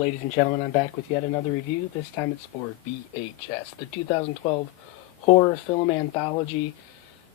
Ladies and gentlemen, I'm back with yet another review. This time it's for VHS, the 2012 horror film anthology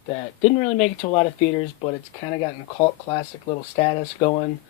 that didn't really make it to a lot of theaters, but it's kind of gotten a cult classic little status going,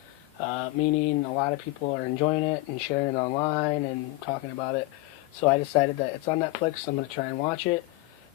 meaning a lot of people are enjoying it and sharing it online and talking about it. So I decided that it's on Netflix, so I'm going to try and watch it.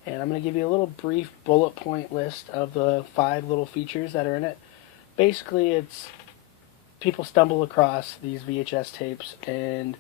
And I'm going to give you a little brief bullet point list of the 5 little features that are in it. Basically, it's people stumble across these VHS tapes, and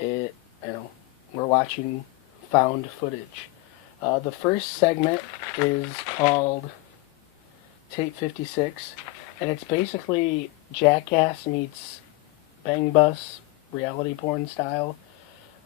we're watching found footage. The first segment is called Tape 56, and it's basically Jackass meets Bang Bus, reality porn style.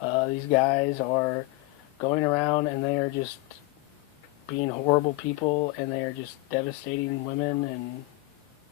These guys are going around, and they are just being horrible people, and they are just devastating women and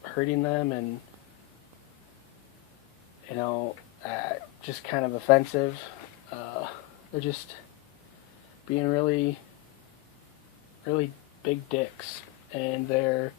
hurting them, and just kind of offensive. They're just being really, really big dicks, and they're,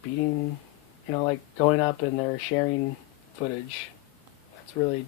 beating, like going up and they're sharing footage. It's really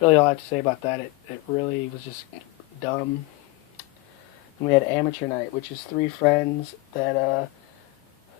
all I have to say about that. It really was just dumb. And we had Amateur Night, which is 3 friends that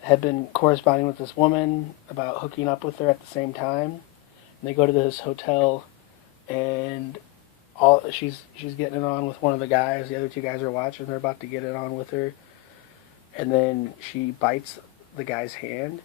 had been corresponding with this woman about hooking up with her at the same time. And they go to this hotel, and she's getting it on with one of the guys. The other 2 guys are watching. They're about to get it on with her, and then she bites the guy's hand,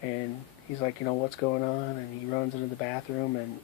and he's like, what's going on? And he runs into the bathroom, and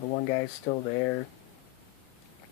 the one guy's still there,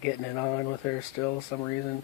getting it on with her still, some reason.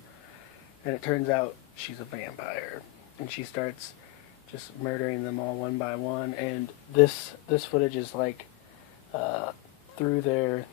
And it turns out she's a vampire, and she starts just murdering them all one by one. And this footage is like through their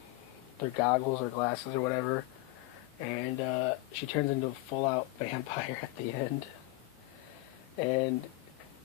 goggles or glasses or whatever, and she turns into a full-out vampire at the end. And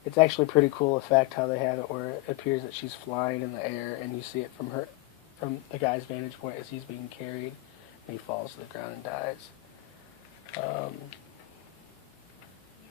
it's actually a pretty cool effect how they have it, where it appears that she's flying in the air, and you see it from the guy's vantage point as he's being carried, and he falls to the ground and dies.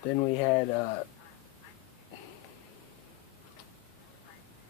Then we had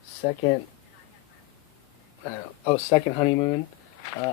second honeymoon.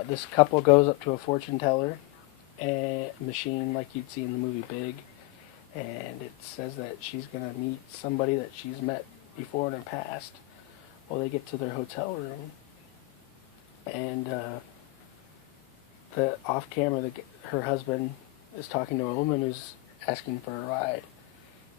This couple goes up to a fortune teller machine like you'd see in the movie Big, and it says that she's going to meet somebody that she's met before in her past. Well, they get to their hotel room, and off camera, her husband is talking to a woman who's asking for a ride,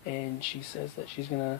and she says that she's going to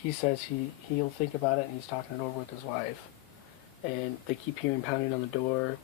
he says he'll think about it, and he's talking it over with his wife. And they keep hearing pounding on the door,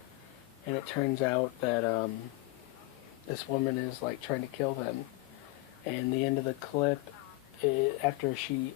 and it turns out that this woman is like trying to kill them. And the end of the clip, after she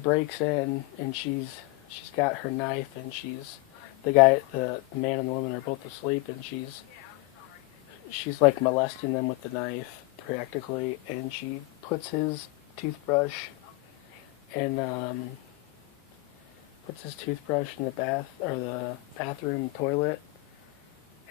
breaks in, and she's got her knife, and the man and the woman are both asleep, and she's like molesting them with the knife practically, and she puts his toothbrush in the bathroom toilet,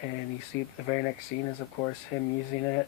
and you see the very next scene is, of course, him using it,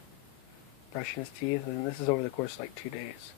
brushing his teeth, and this is over the course of like 2 days.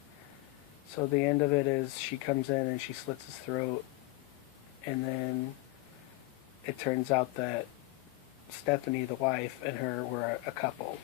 So the end of it is she comes in and she slits his throat, and then it turns out that Stephanie, the wife, and her were a couple.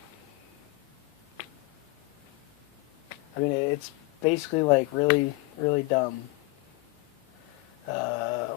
I mean, it's basically like really, really dumb.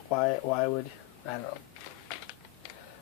Why would, I don't know.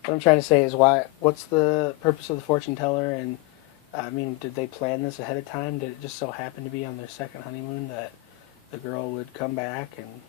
What I'm trying to say is what's the purpose of the fortune teller? And I mean, did they plan this ahead of time? Did it just so happen to be on their second honeymoon that the girl would come back? And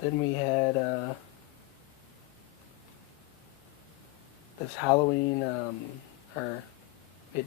then we had this Halloween,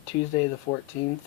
Tuesday the 14th.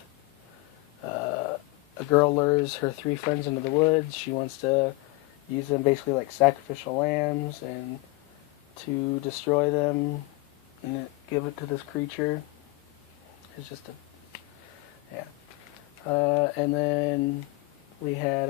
A girl lures her 3 friends into the woods. She wants to use them basically like sacrificial lambs and to destroy them and give it to this creature. It's just and then we had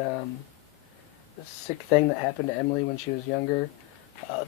this sick thing that happened to Emily when she was younger.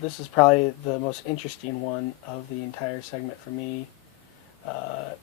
This is probably the most interesting one of the entire segment for me.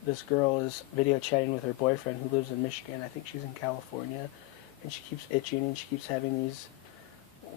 This girl is video chatting with her boyfriend who lives in Michigan. I think she's in California, and she keeps itching and she keeps having these,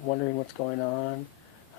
wondering what's going on,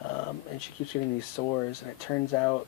and she keeps getting these sores. And it turns out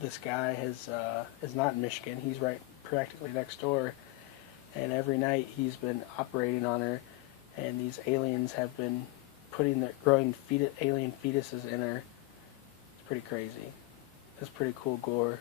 this guy is not in Michigan. He's right practically next door, and every night he's been operating on her, and these aliens have been growing alien fetuses in her. It's pretty crazy. It's pretty cool gore.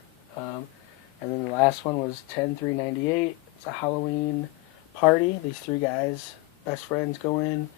And then the last one was 10/3/98. It's a Halloween party. These three guys, best friends, go in.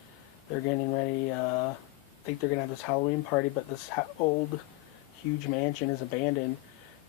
They're getting ready. I think they're going to have this Halloween party, but this old, huge mansion is abandoned.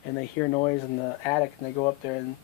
And they hear noise in the attic, and they go up there, and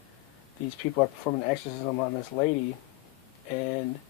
these people are performing an exorcism on this lady. And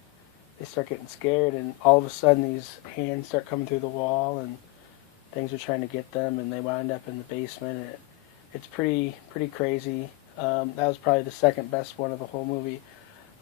they start getting scared, and all of a sudden these hands start coming through the wall, and things are trying to get them, and they wind up in the basement. And it's pretty crazy. That was probably the second best one of the whole movie.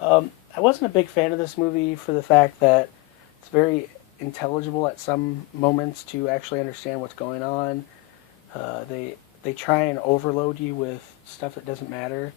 I wasn't a big fan of this movie for the fact that it's very intelligible at some moments to actually understand what's going on. They try and overload you with stuff that doesn't matter,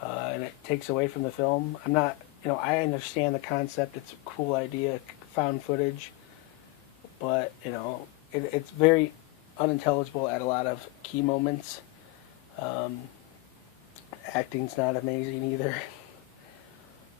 and it takes away from the film. I understand the concept. It's a cool idea, found footage, but it's very unintelligible at a lot of key moments. Acting's not amazing either.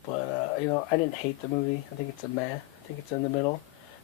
But, I didn't hate the movie. I think it's a meh. I think it's in the middle.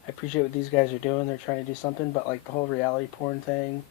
I appreciate what these guys are doing. They're trying to do something, but like the whole reality porn thing,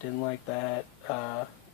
didn't like that.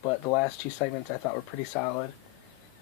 But the last two segments I thought were pretty solid.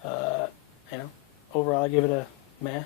Overall I give it a meh.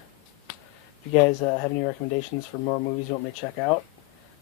If you guys have any recommendations for more movies you want me to check out,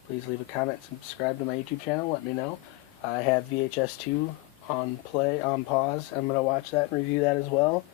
please leave a comment, subscribe to my YouTube channel, let me know. I have VHS 2 on pause. I'm going to watch that and review that as well.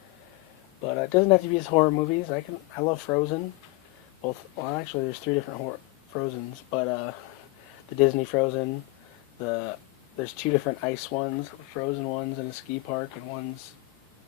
But it doesn't have to be just horror movies. I love Frozen. Actually there's 3 different Frozens, but the Disney Frozen, there's 2 different ice ones, frozen ones in a ski park and one's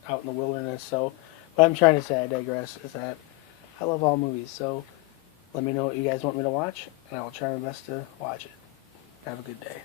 out in the wilderness. So what I'm trying to say, I digress, is that I love all movies. So let me know what you guys want me to watch, and I will try my best to watch it. Have a good day.